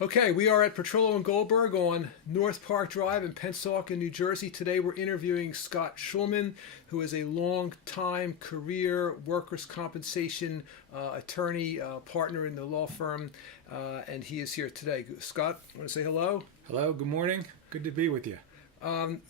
Okay, we are at Petrillo and Goldberg on North Park Drive in Pennsauken, New Jersey. Today we're interviewing Scott Schulman, who is a long-time career workers' compensation attorney, partner in the law firm, and he is here today. Scott, want to say hello? Hello, good morning. Good to be with you.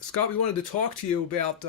Scott, we wanted to talk to you about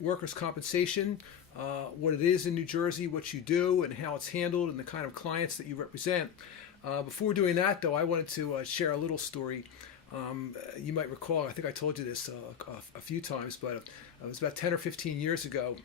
workers' compensation, what it is in New Jersey, what you do, and how it's handled, and the kind of clients that you represent. Before doing that, though, I wanted to share a little story. You might recall, I think I told you this a few times, but it was about 10 or 15 years ago.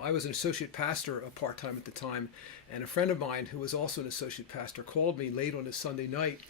I was an associate pastor part-time at the time, and a friend of mine who was also an associate pastor called me late on a Sunday night.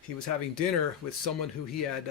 He was having dinner with someone who he had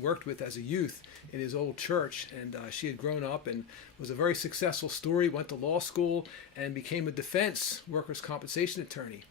worked with as a youth in his old church, and she had grown up and was a very successful story, went to law school, and became a defense workers' compensation attorney.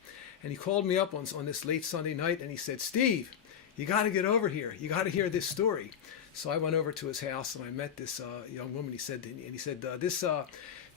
And he called me up on this late Sunday night, and he said, "Steve, you got to get over here. You got to hear this story." So I went over to his house, and I met this young woman. He said,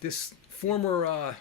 this former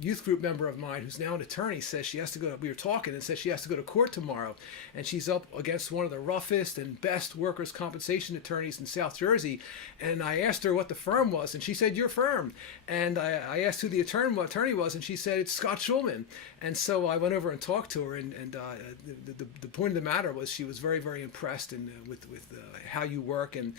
youth group member of mine, who's now an attorney, says she has to go. We were talking, and says she has to go to court tomorrow, and she's up against one of the roughest and best workers' compensation attorneys in South Jersey. And I asked her what the firm was, and she said, "Your firm." And I asked who the attorney was, and she said, "It's Scott Schulman." And so I went over and talked to her, and the point of the matter was she was very, very impressed with how you work and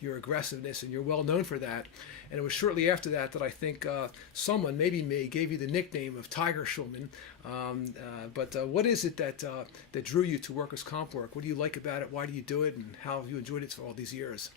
your aggressiveness, and you're well known for that. And it was shortly after that I think someone, maybe me, gave you the nickname of Tiger Schulman. But what is it that drew you to workers' comp work? What do you like about it? Why do you do it? And how have you enjoyed it for all these years?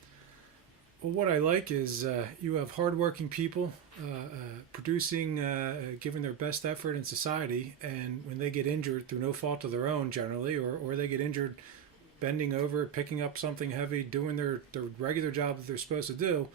Well, what I like is you have hardworking people producing, giving their best effort in society, and when they get injured through no fault of their own generally, or they get injured bending over, picking up something heavy, doing their regular job that they're supposed to do,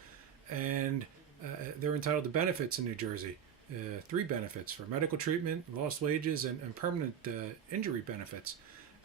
and they're entitled to benefits in New Jersey. 3 benefits for medical treatment, lost wages, and permanent injury benefits.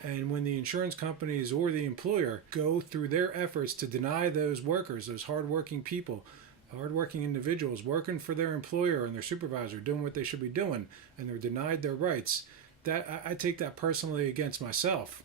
And when the insurance companies or the employer go through their efforts to deny those workers, those hardworking people, hardworking individuals working for their employer and their supervisor, doing what they should be doing, and they're denied their rights, that I take that personally against myself.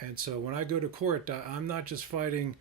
And so when I go to court, I'm not just fighting,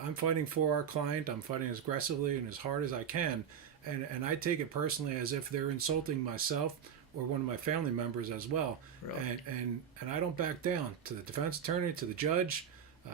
I'm fighting for our client. I'm fighting as aggressively and as hard as I can. And I take it personally as if they're insulting myself or one of my family members as well. Really? And I don't back down to the defense attorney, to the judge.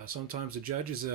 Sometimes the judge is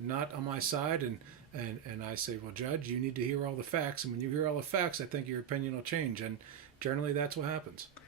not on my side, and I say, "Well, Judge, you need to hear all the facts. And when you hear all the facts, I think your opinion will change." And generally that's what happens.